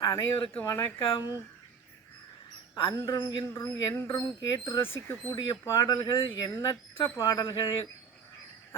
அனைவருக்கும் வணக்கம். அன்றும் இன்றும் என்றும் கேட்டு ரசிக்கக்கூடிய பாடல்கள், எண்ணற்ற பாடல்கள்.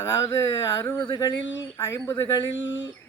அதாவது 60களில், 50களில்,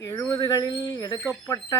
70களில் எடுக்கப்பட்ட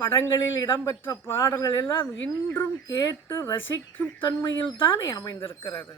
படங்களில் இடம்பெற்ற பாடல்கள் எல்லாம் இன்றும் கேட்டு ரசிக்கும் தன்மையில் தானே அமைந்திருக்கிறது.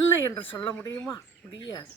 இல்லை என்று சொல்ல முடியுமா? முடியாது.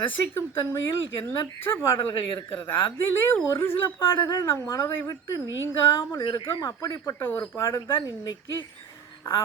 ரசிக்கும் தன்மையில் எண்ணற்ற பாடல்கள் இருக்கிறது. அதிலே ஒரு சில பாடல்கள் நம் மனதை விட்டு நீங்காமல் இருக்கும். அப்படிப்பட்ட ஒரு பாடல் தான் இன்னைக்கு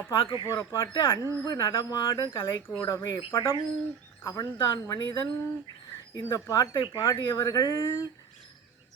பார்க்க போகிற பாட்டு. அன்பு நடமாடும் கலைக்கூடமே. படம் அவன்தான் மனிதன். இந்த பாட்டை பாடியவர்கள்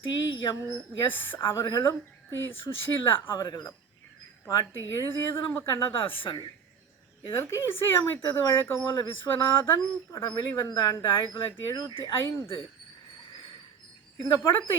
TMS அவர்களும் சுஷீலா அவர்களும். பாட்டு எழுதியது நம்ம கண்ணதாசன். இதற்கு இசையமைத்தது வழக்கம் போல விஸ்வநாதன். படம் வெளிவந்த ஆண்டு 1975. இந்த படத்தை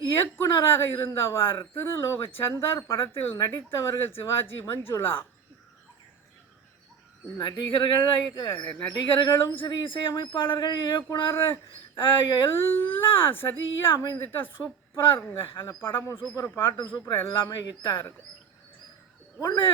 இயக்குனராக இருந்தவர் திருலோகச்சந்தர். படத்தில் நடித்தவர்கள் சிவாஜி, மஞ்சுளா. நடிகர்களும் சரி, இசையமைப்பாளர்கள், இயக்குனர் எல்லாம் சரியாக அமைந்துட்டால் சூப்பராக இருக்குங்க. அந்த படமும் சூப்பர், பாட்டும் சூப்பராக, எல்லாமே ஹிட்டாக இருக்கும். ஒன்று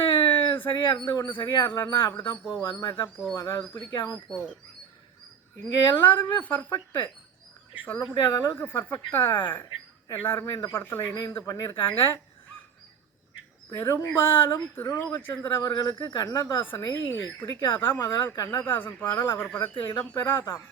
சரியாக இருந்து ஒன்று சரியாக இல்லைன்னா அப்படி தான் போகும். அந்த மாதிரி தான் போகும். அதாவது பிடிக்காமல் போகும். இங்கே எல்லாருமே பர்ஃபெக்ட்டு, சொல்ல முடியாத அளவுக்கு பர்ஃபெக்டாக எல்லாருமே இந்த படத்தில் இணைந்து பண்ணியிருக்காங்க. பெரும்பாலும் திருலோகச்சந்தர் அவர்களுக்கு கண்ணதாசனை பிடிக்காதாம். அதனால் கண்ணதாசன் பாடல் அவர் படத்தில் இடம்பெறாதாம்.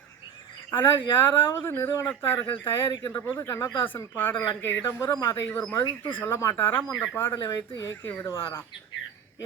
ஆனால் யாராவது நிறுவனத்தார்கள் தயாரிக்கின்ற போது கண்ணதாசன் பாடல் அங்கே இடம்பெறும். அதை இவர் மறுத்து சொல்ல மாட்டாராம். அந்த பாடலை வைத்து இயக்கி விடுவாராம்.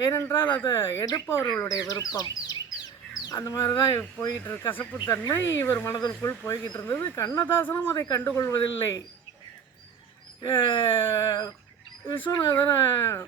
ஏனென்றால் அது எடுப்பவர்களுடைய விருப்பம். அந்த மாதிரி தான் போய்கிட்டு கசப்புத்தன்மை இவர் மனதிற்குள் போய்கிட்டு இருந்தது. கண்ணதாசனும் அதை கண்டுகொள்வதில்லை. விஸ்வநாதன்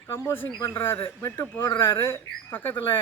கம்போசிங் பண்ணுறாரு, மெட்டு போடுறாரு. பக்கத்தில்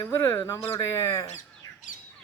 இவர் நம்மளுடைய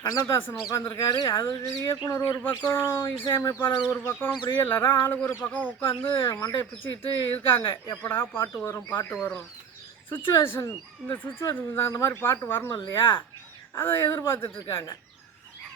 கண்ணதாசன் உட்காந்துருக்காரு. அது இயக்குனர் ஒரு பக்கம், இசையமைப்பாளர் ஒரு பக்கம், அப்படியே எல்லாரும் ஆளுக்கு ஒரு பக்கம் உட்காந்து மண்டையை பிச்சுக்கிட்டு இருக்காங்க. எப்படா பாட்டு வரும் பாட்டு வரும். இந்த சுச்சுவேஷன் அந்த மாதிரி பாட்டு வரணும் இல்லையா, அதை எதிர்பார்த்துட்ருக்காங்க.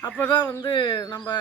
அப்போ தான் நம்ம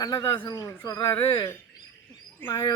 கண்ணதாசன் சொல்கிறாரு,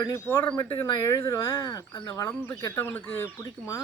நீ போடுற மெட்டுக்கு நான் எழுதிடுவேன். அந்த வளர்ந்து கெட்டவனுக்கு பிடிக்குமா?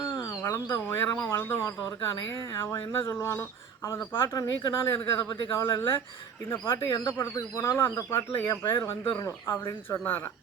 உயரமாக வளர்ந்தவன் ஒருத்தன் இருக்கானே, அவன் என்ன சொல்லுவானோ, அவன் அந்த பாட்டை நீக்கினாலும் எனக்கு அதை பற்றி கவலை இல்லை. இந்த பாட்டு எந்த படத்துக்கு போனாலும் அந்த பாட்டில் என் பெயர் வந்துடணும் அப்படின்னு சொன்னாரான்.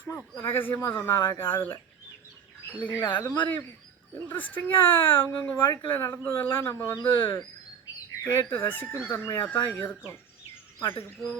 சும்மா ரகசியமாக சொன்னாரான் காதில், இல்லைங்களா? அது மாதிரி இன்ட்ரெஸ்டிங்காக அவங்கவுங்க வாழ்க்கையில் நடந்ததெல்லாம் நம்ம கேட்டு ரசிக்கும் தன்மையாக தான் இருக்கும். பாட்டுக்கு போ.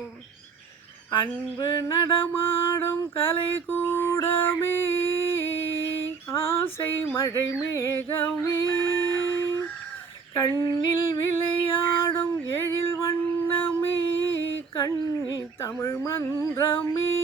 அன்பு நடமாடும் கலைக்கூடமே, ஆசை மழை மேகமே, கண்ணில் விளையாடும் எழில் வண்ணமே, கண்ணி தமிழ் மன்றமே.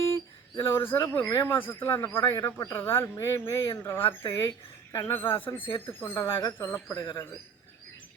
இதில் ஒரு சிறப்பு, மே மாதத்தில் அந்த படம் இடம்பெற்றதால் மே என்ற வார்த்தையை கண்ணதாசன் சேர்த்து கொண்டதாக சொல்லப்படுகிறது.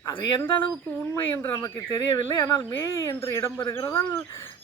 அது எந்த அளவுக்கு உண்மை என்று நமக்கு தெரியவில்லை. ஆனால் மே என்று இடம்பெறுகிறதால்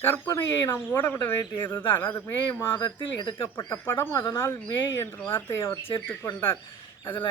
கற்பனையை நாம் ஓடவிட வேண்டியது தான். அது மே மாதத்தில் எடுக்கப்பட்ட படம், அதனால் மே என்ற வார்த்தையை அவர் சேர்த்து கொண்டார். அதில்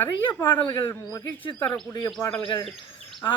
நிறைய பாடல்கள், மகிழ்ச்சி தரக்கூடிய பாடல்கள்.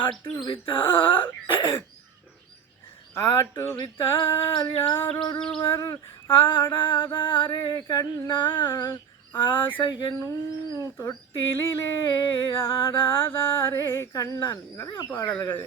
ஆட்டு வித்தார் யாரொருவர் ஆடாதாரே கண்ணா, ஆசை என்னும் தொட்டிலே ஆடாதாரே கண்ணன். நிறைய பாடல்கள்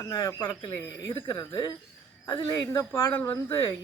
அந்த படத்தில் இருக்கிறது. அதில் இந்த பாடல்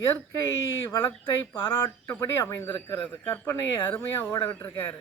இயற்கை வளத்தை பாராட்டும்படி அமைந்திருக்கிறது. கற்பனையை அருமையாக ஓட விட்டுருக்காரு.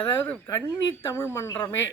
அதாவது கன்னி தமிழ் மன்றமே.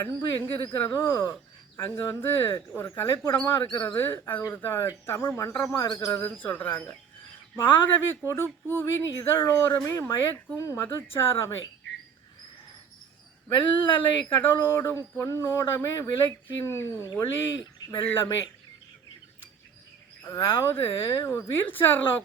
அன்பு எங்கே இருக்கிறதோ அங்கே ஒரு கலைக்கூடமாக இருக்கிறது, அது ஒரு தமிழ் மன்றமாக இருக்கிறதுன்னு சொல்கிறாங்க. மாதவி கொடுப்பூவின் இதழோரமே மயக்கும் மதுச்சாரமே, வெள்ளலை கடலோடும் பொன்னோடமே, விளக்கின் ஒளி வெள்ளமே. அதாவது வீல் சேரில்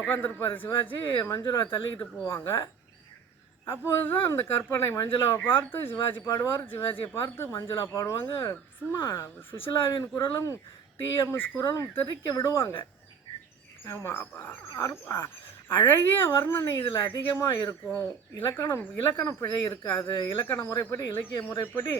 உட்காந்துருப்பார் சிவாஜி, மஞ்சுளா தள்ளிக்கிட்டு போவாங்க. அப்போது தான் அந்த கற்பனை, மஞ்சுளாவை பார்த்து சிவாஜி பாடுவார், சிவாஜியை பார்த்து மஞ்சுளா பாடுவாங்க. சும்மா சுஷிலாவின் குரலும் TMS குரலும் தெரிக்க விடுவாங்க. ஆமாம், அழகிய வர்ணனை இதில் அதிகமாக இருக்கும். இலக்கண பிழை இருக்காது. இலக்கண முறைப்படி, இலக்கிய முறைப்படி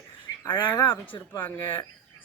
அழகாக அமைச்சிருப்பாங்க.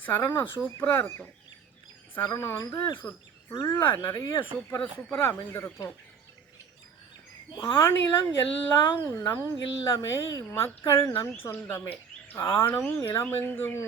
சரணம் சூப்பராக இருக்கும். சரணம் வந்து ஃபுல்லாக நிறைய சூப்பராக அமைந்திருக்கும். மாநிலம் எல்லாம் நம் இல்லமே, மக்கள் நம் சொந்தமே, காணும் நிலமெங்கும்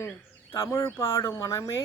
தமிழ் பாடும் மனமே,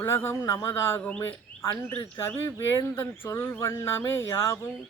உலகம் நமதாகுமே, அன்று கவி வேந்தன் சொல் வண்ணமே, யாவும்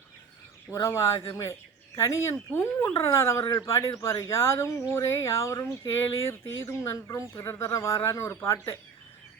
உறவாகுமே. கணியன் பூங்குன்றனார் அவர்கள் பாடியிருப்பார், யாதும் ஊரே யாவரும் கேளீர், தீதும் நன்றும் பிறர் தர வாரான்னு ஒரு பாட்டு.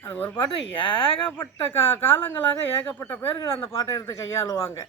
அது ஒரு பாட்டு ஏகப்பட்ட காலங்களாக ஏகப்பட்ட பேர்கள் அந்த பாட்டை எடுத்து கையாளுவாங்க.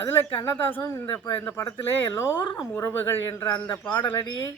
அதில் கண்ணதாசன் இந்த படத்திலே எல்லோரும் நம் உறவுகள் என்ற அந்த பாடலடியை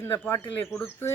இந்த பாட்டிலே கொடுத்து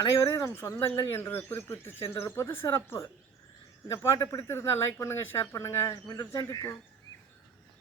அனைவரையும் நம் சொந்தங்கள் என்று குறிப்பிட்டு சென்றிருப்பது சிறப்பு. இந்த பாட்டை பிடித்திருந்தால் லைக் பண்ணுங்கள், ஷேர் பண்ணுங்கள். மீண்டும் சந்திப்போம்.